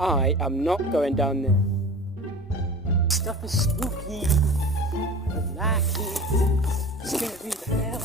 I am not going down there. Stuff is spooky, unlikely, scary the hell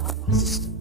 out of my system.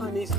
And these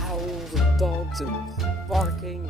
owls and dogs and barking,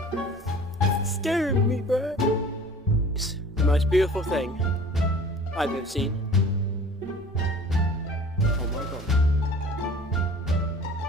scaring me, bro. It's the most beautiful thing I've ever seen. Oh my god.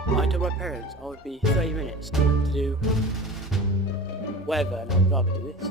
I told my parents I would be 30 minutes to do whatever, and I would rather do this.